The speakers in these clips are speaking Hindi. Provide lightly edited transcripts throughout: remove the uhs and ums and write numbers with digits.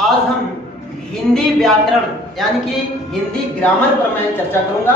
आज हम हिंदी व्याकरण यानी कि हिंदी ग्रामर पर मैं चर्चा करूंगा।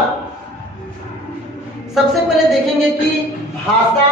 सबसे पहले देखेंगे कि भाषा,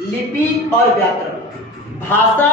लिपि और व्याकरण। भाषा,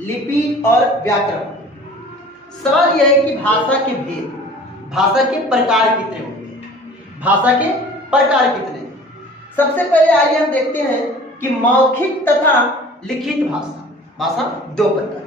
लिपि और व्याकरण। सवाल यह है कि भाषा के भेद, भाषा के प्रकार कितने होंगे, भाषा के प्रकार कितने। सबसे पहले आइए हम देखते हैं कि मौखिक तथा लिखित भाषा। भाषा दो प्रकार,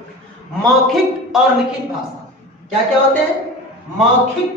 मौखिक और लिखित भाषा। क्या क्या होते हैं? मौखिक,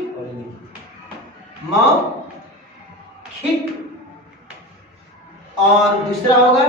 मौखिक और दूसरा होगा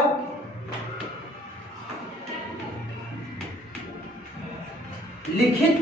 लिखित।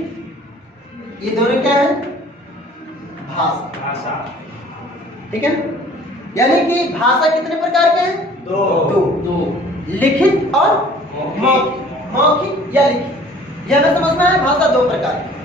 ये दोनों क्या है? भाषा। ठीक है, यानी कि भाषा कितने प्रकार के हैं? दो। लिखित और मौखिक। मौखिक या लिखित, यह हमें समझना है। भाषा दो प्रकार की।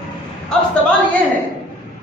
अब सवाल यह है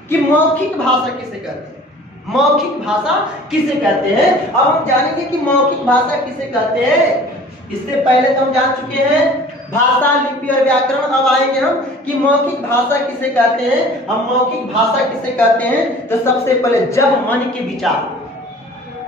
कि मौखिक भाषा किसे कहते हैं? मौखिक भाषा किसे कहते हैं? अब हम जानेंगे कि मौखिक भाषा किसे कहते हैं। इससे पहले तो हम जान चुके हैं भाषा, लिपि और व्याकरण। अब आएंगे हम कि मौखिक भाषा किसे कहते हैं। हम मौखिक भाषा किसे कहते हैं तो सबसे पहले जब मन के विचार,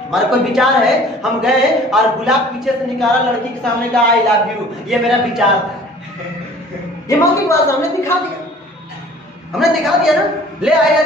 हमारा कोई विचार है, हम गए और गुलाब पीछे से निकाला, लड़की के सामने कहा आई लव यू, ये मेरा विचार था। ये मौखिक भाषा हमने दिखा दिया, हमने दिखा दिया ना, ले आया।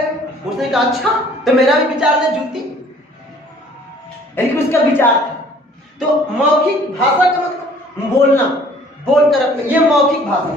उसने कहा अच्छा तो मेरा भी विचार ले जूती, यानी कि उसका विचार था। तो मौखिक भाषा का मतलब बोलना, बोलकर अपने, ये मौखिक भाषा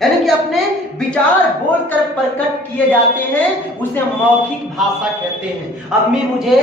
यानी कि अपने विचार बोलकर प्रकट किए जाते हैं, उसे मौखिक भाषा कहते हैं। अम्मी मुझे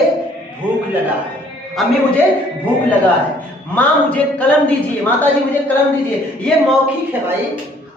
भूख लगा है, अम्मी मुझे भूख लगा है, माँ मुझे कलम दीजिए, माता जी मुझे कलम दीजिए, ये मौखिक है भाई।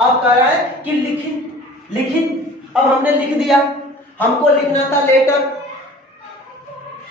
अब कह रहा है कि लिखित। लिखित, अब हमने लिख दिया, हमको लिखना था लेटर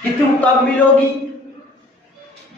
कि तुम कब मिलोगी।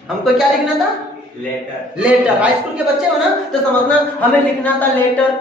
हमको क्या लिखना था? लेटर। लेटर, हाई स्कूल के बच्चे हो ना तो समझना, हमें लिखना था लेटर,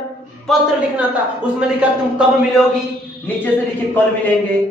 पत्र लिखना था। उसमें लिखा तुम कब मिलोगी, नीचे से लिखे कल मिलेंगे।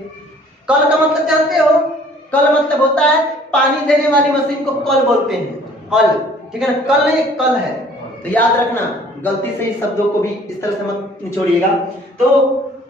कल का मतलब जानते हो? कल मतलब होता है पानी देने वाली मशीन को कल बोलते हैं, कल। ठीक है ना, कल नहीं कल है, तो याद रखना, गलती से इस शब्दों को भी इस तरह से मत निचोड़िएगा। तो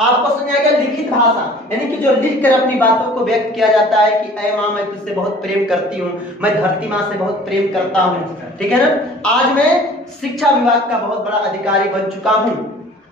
आपको समझ आएगा लिखित भाषा, यानी कि जो लिखकर अपनी बातों को व्यक्त किया जाता है कि ऐ माँ मैं तुझसे बहुत प्रेम करती हूँ, मैं धरती माँ से बहुत प्रेम करता हूँ। ठीक है ना, आज मैं शिक्षा विभाग का बहुत बड़ा अधिकारी बन चुका हूँ,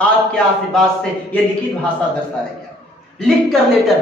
आपके आशीर्वाद से ये लिखित भाषा दर्शाया गया, लिख कर लेटर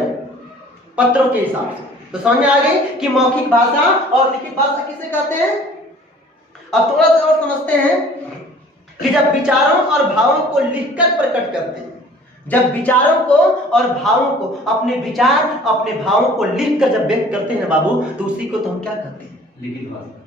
पत्रों के हिसाब से। तो समझ में आ गई कि मौखिक भाषा और लिखित भाषा किसे कहते हैं। अब थोड़ा सा और समझते हैं कि जब विचारों और भावों को लिखकर प्रकट करते हैं, जब विचारों को और भावों को, अपने विचार अपने भावों को लिखकर जब व्यक्त करते हैं बाबू, तो उसी को तो हम क्या कहते हैं? लिखित भाषा।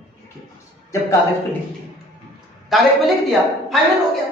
जब कागज पे लिखते हैं, कागज पे लिख दिया, फाइनल हो गया।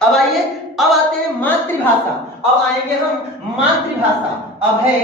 अब आइए, अब आते हैं मातृभाषा। अब आएंगे हम मातृभाषा। अब है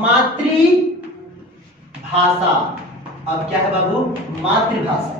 मातृभाषा। अब क्या है बाबू? मातृभाषा।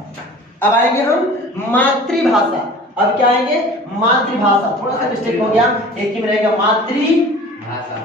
अब आएंगे हम मातृभाषा। अब क्या आएंगे? मातृभाषा। थोड़ा सा मिस्टेक हो गया, एक ही में रहेगा मातृभाषा।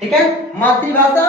ठीक है, मातृभाषा।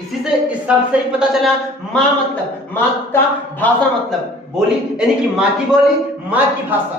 इसी से, इस शब्द से ही पता चला, माँ मतलब, माँ का भाषा मतलब बोली, यानी कि माँ की बोली, माँ की भाषा।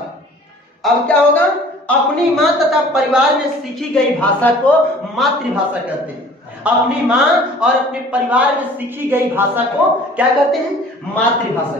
अब क्या होगा? अपनी माँ तथा परिवार में सीखी गई भाषा को मातृभाषा कहते हैं। अपनी माँ और अपने परिवार में सीखी गई भाषा को क्या कहते हैं? मातृभाषा।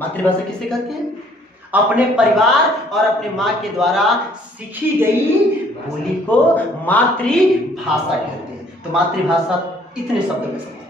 मातृभाषा किसे कहते हैं? अपने परिवार और अपने माँ के द्वारा सीखी गई बोली को मातृभाषा कहते हैं। तो मातृभाषा इतने शब्दों में समझ,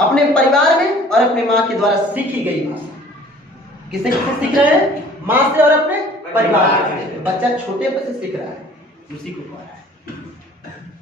अपने परिवार में और अपने माँ के द्वारा सीखी गई भाषा। किसे किसे सीख रहे हैं? माँ से और अपने परिवार से। बच्चा छोटे पर से सीख रहा है, उसी को कह रहा है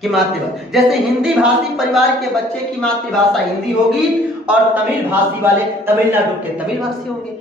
कि मातृभाषा। जैसे हिंदी भाषी परिवार के बच्चे की मातृभाषा हिंदी होगी और तमिल भाषी वाले तमिलनाडु के तमिल भाषी होंगे।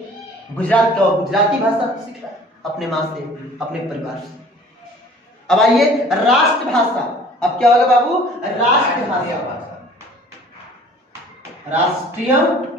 गुजरात का गुजराती भाषा सीख रहा है अपने माँ से, अपने परिवार से। अब आइए राष्ट्रभाषा। अब क्या होगा बाबू? राष्ट्रभाषा, राष्ट्रीय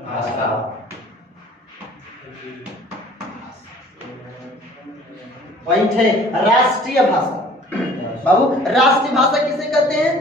भाषा। पॉइंट है राष्ट्रीय भाषा। बाबू राष्ट्रीय भाषा किसे कहते हैं?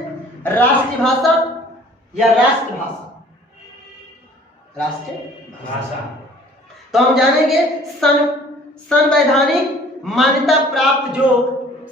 राष्ट्रीय भाषा या राष्ट्रभाषा? राष्ट्रीय भाषा। तो हम जानेंगे सन संवैधानिक मान्यता प्राप्त, जो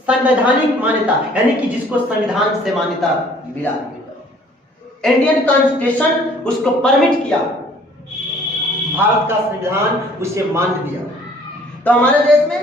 संवैधानिक मान्यता यानी कि जिसको संविधान से मान्यता मिला, इंडियन कॉन्स्टिट्यूशन उसको परमिट किया, भारत का संविधान उसे मान दिया। तो हमारे देश में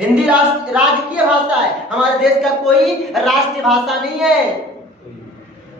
हिंदी राजकीय भाषा है। हमारे देश का कोई राष्ट्रीय भाषा नहीं है,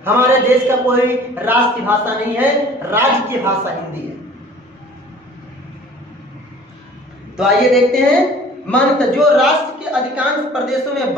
हमारे देश का कोई राष्ट्रीय भाषा नहीं है, राजकीय भाषा हिंदी है। तो आइए देखते हैं मान्यता, जो राष्ट्र के अधिकांश प्रदेशों में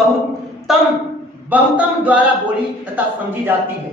बहुतम द्वारा बोली तथा समझी जाती है।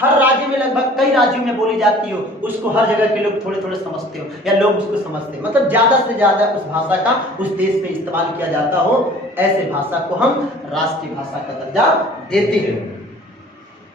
हर राज्य में, लगभग कई राज्यों में बोली जाती हो, उसको हर जगह के लोग थोड़े थोड़े समझते हो या लोग उसको समझते हैं, मतलब ज्यादा से ज्यादा उस भाषा का उस देश में इस्तेमाल किया जाता हो, ऐसे भाषा को हम राष्ट्रीय भाषा का दर्जा देते हैं।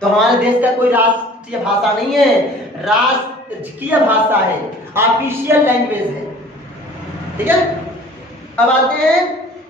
तो हमारे देश का कोई राष्ट्रीय भाषा नहीं है, राजकीय भाषा है, ऑफिशियल लैंग्वेज है। ठीक है, अब आते हैं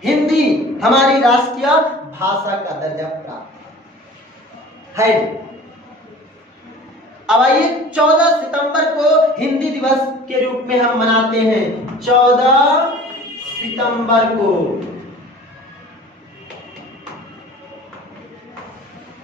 हिंदी हमारी राष्ट्रीय भाषा का दर्जा प्राप्त है। अब आइए 14 सितंबर को हिंदी दिवस के रूप में हम मनाते हैं। 14 सितंबर को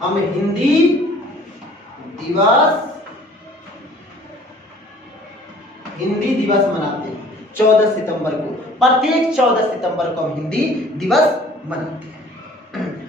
हम हिंदी दिवस मनाते हैं 14 सितंबर को। प्रत्येक 14 सितंबर को हम हिंदी दिवस मनाते हैं।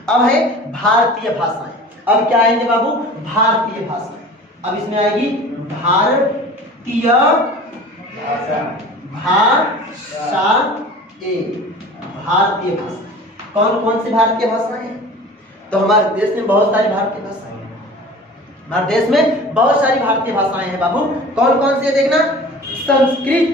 अब है भारतीय भाषाएं। अब क्या आएंगे बाबू? भारतीय भाषाएं। अब इसमें आएगी भारतीय भारतीय भाषा। कौन कौन सी भारतीय भाषाएं हैं? तो हमारे देश में बहुत सारी भारतीय भाषाएं हैं। हमारे देश में बहुत सारी भारतीय भाषाएं हैं बाबू। कौन कौन सी है देखना। संस्कृत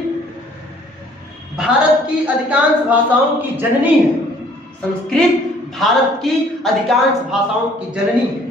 भारत की अधिकांश भाषाओं की जननी है। संस्कृत भारत की अधिकांश भाषाओं की जननी है।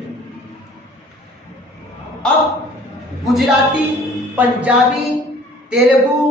अब गुजराती, पंजाबी, तेलुगु,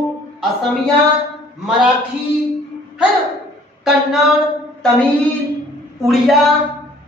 असमिया, मराठी है ना, कन्नड़, तमिल, उड़िया,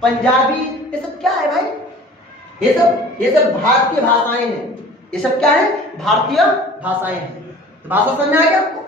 पंजाबी, ये सब क्या है भाई? ये सब भारतीय भाषाएं हैं। ये सब क्या है? भारतीय भाषाएं हैं। तो भाषा समझ में आ गया आपको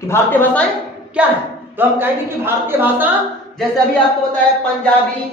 कि भारतीय भाषाएं क्या है? तो हम कहेंगे कि भारतीय भाषा, जैसे अभी आपको बताया, पंजाबी,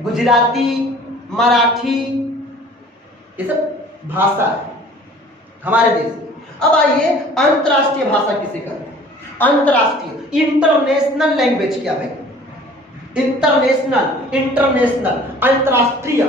गुजराती, मराठी, ये सब भाषा है हमारे देश में। अब आइए अंतरराष्ट्रीय भाषा किसे कहते हैं? अंतरराष्ट्रीय, इंटरनेशनल लैंग्वेज क्या है? इंटरनेशनल, अंतरराष्ट्रीय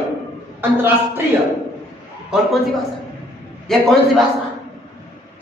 कौन कौन सी भाषा? ये कौन सी भाषा?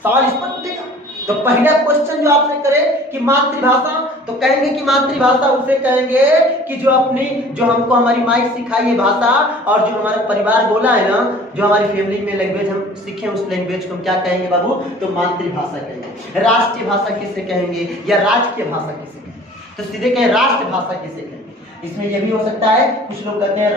सवाल स्पष्ट देगा। तो पहला क्वेश्चन जो आपसे करे कि मातृभाषा, तो कहेंगे कि मातृभाषा उसे कहेंगे कि जो हमको हमारी माई सिखाई है भाषा, और जो हमारा परिवार बोला है ना, जो हमारी फैमिली में लैंग्वेज हम सीखे, उस लैंग्वेज को हम क्या कहेंगे बाबू? तो मातृभाषा कहेंगे। राष्ट्रीय भाषा किसे कहेंगे या राजकीय भाषा किसे कहेंगे? तो सीधे कहें राष्ट्रभाषा किसे कहेंगे। इसमें यह भी हो सकता है, कुछ लोग कहते हैं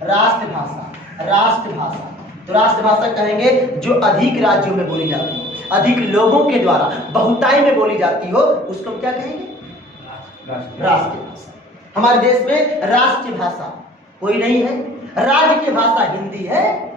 राष्ट्रभाषा। तो राष्ट्रभाषा कहेंगे जो अधिक राज्यों में बोली जाती है, अधिक लोगों के द्वारा बहुतायत में बोली जाती हो, उसको हम क्या कहेंगे? राष्ट्रीय भाषा। हमारे देश में राष्ट्रीय भाषा कोई नहीं है, राज्य की भाषा हिंदी है।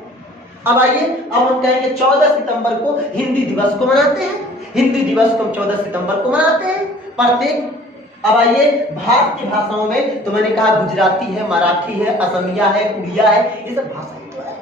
अब आइए, अब हम कहेंगे 14 सितंबर को हिंदी दिवस को मनाते हैं। हिंदी दिवस को हम 14 सितंबर को मनाते हैं प्रत्येक। अब आइए भारतीय भाषाओं में, तो मैंने कहा गुजराती है, मराठी है, असमिया है, उड़िया है, ये सब भाषाएं तो है।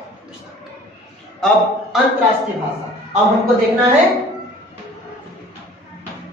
अब अंतरराष्ट्रीय भाषा, अब हमको देखना है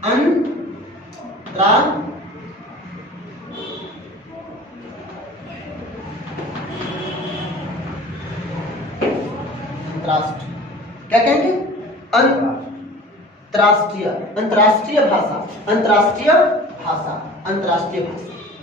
अंतरराष्ट्रीय, क्या कहेंगे? अंतरराष्ट्रीय भाषा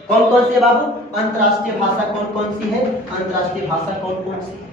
कौन कौन सी है बाबू? अंतरराष्ट्रीय भाषा कौन कौन सी है? अंतरराष्ट्रीय भाषा कौन कौन सी है?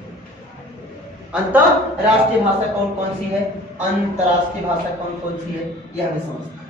अंतरराष्ट्रीय भाषा कौन कौन सी है? अंतरराष्ट्रीय भाषा कौन कौन सी है, यह हमें समझना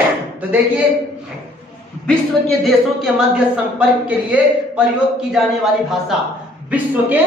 है। तो देखिए, विश्व के देशों के मध्य संपर्क के लिए प्रयोग की जाने वाली भाषा, विश्व के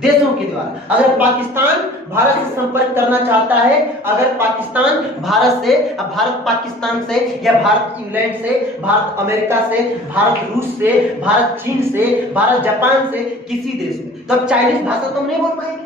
देशों के द्वारा। अगर पाकिस्तान भारत से संपर्क करना चाहता है, अगर पाकिस्तान भारत से, भारत पाकिस्तान से, या भारत इंग्लैंड से, भारत अमेरिका से, भारत रूस से, भारत चीन से, भारत जापान से, किसी देश में, तो अब चाइनीज भाषा तो हम नहीं बोल पाएंगे।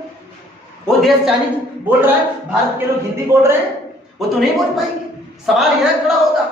वो देश चाइनीज बोल रहा है, भारत के लोग हिंदी बोल रहे हैं, वो तो नहीं बोल पाएंगे। सवाल यहाँ खड़ा होगा।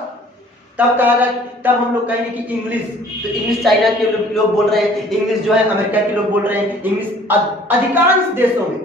तब कहा, तब हम लोग कहेंगे कि इंग्लिश, तो इंग्लिश चाइना के लोग बोल रहे हैं, इंग्लिश जो है अमेरिका के लोग बोल रहे हैं, इंग्लिश अधिकांश देशों में,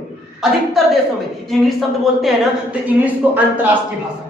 अधिकतर देशों में इंग्लिश शब्द बोलते हैं ना, तो इंग्लिश को अंतर्राष्ट्रीय भाषा।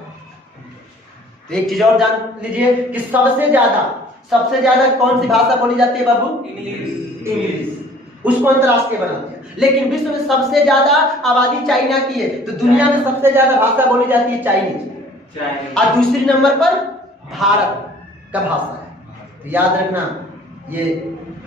तो एक चीज और जान लीजिए कि सबसे ज्यादा कौन सी भाषा बोली जाती है बाबू? इंग्लिश। उसको अंतर्राष्ट्रीय बनाते हैं। लेकिन विश्व में सबसे ज्यादा आबादी चाइना की है, तो दुनिया में सबसे ज्यादा भाषा बोली जाती है चाइनीज, और दूसरी नंबर पर भारत का भाषा है। तो याद रखना, ये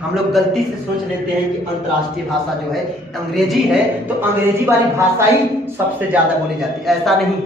हम लोग गलती से सोच लेते हैं कि अंतर्राष्ट्रीय भाषा जो है अंग्रेजी है, तो अंग्रेजी वाली भाषा ही सबसे ज्यादा बोली जाती है। ऐसा नहीं,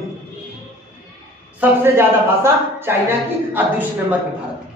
सबसे ज्यादा भाषा चाइना की और दूसरे नंबर पे भारत की।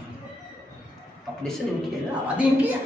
पॉपुलेशन इनकी है ना, आबादी इनकी है।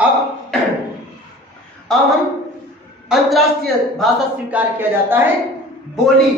अब हम अंतर्राष्ट्रीय भाषा स्वीकार किया जाता है बोली।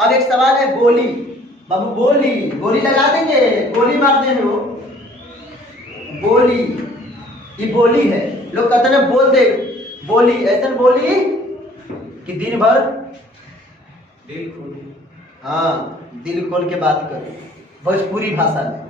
अब एक सवाल है बोली, बाबू बोली लगा देंगे, गोली मार देंगे वो बोली, ये बोली है। लोग कहते हैं बोल दे बोली, ऐसा बोली कि दिन भर दिल खोल, हाँ दिल खोल के बात करो भोजपुरी भाषा में।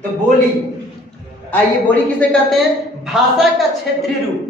तो बोली, आइए बोली किसे कहते हैं? भाषा का क्षेत्रीय रूप,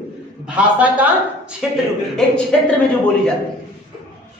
भाषा का क्षेत्र रूप, एक क्षेत्र में जो बोली जाती है,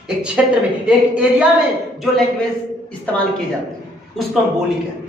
एक क्षेत्र में, एक एरिया में जो लैंग्वेज इस्तेमाल किए जाते हैं, उसको हम बोली कहते हैं।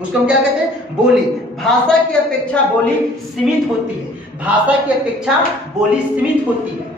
उसको हम क्या कहते हैं? बोली। भाषा की अपेक्षा बोली सीमित होती है, भाषा की अपेक्षा बोली सीमित होती है।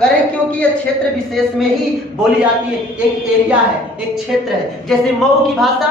करें क्योंकि यह क्षेत्र विशेष में ही बोली जाती है, एक एरिया है, एक क्षेत्र है। जैसे मऊ की भाषा,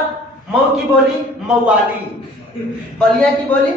मऊ की बोली मऊवाली, बलिया की बोली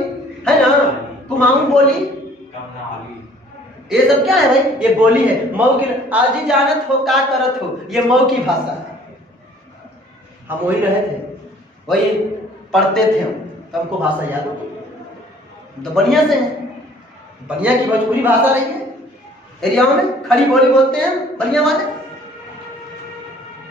है ना कुमाऊं बोली, ये सब क्या है भाई? ये बोली है। मऊ की आज ही जानत हो का करत हो, ये मऊ की भाषा है। हम वही रहे थे, वही पढ़ते थे हम, तो हमको भाषा याद हो, तो बलिया से है, बलिया की भोजपुरी भाषा रही है। एरियाओं में खड़ी बोली बोलते हैं बलिया वाले।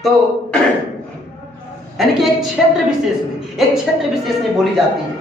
तो यानी कि एक क्षेत्र विशेष में बोली जाती है।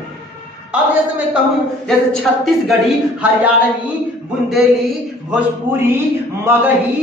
अब जैसे मैं कहूं, जैसे छत्तीसगढ़ी, हरियाणवी, बुंदेली, भोजपुरी, मगही,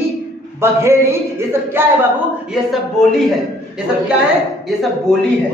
बघेली, ये सब क्या है बाबू? ये सब बोली है। ये सब क्या है? ये सब बोली है।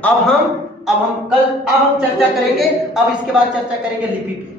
अब हम चर्चा करेंगे, अब इसके बाद चर्चा करेंगे लिपि पे।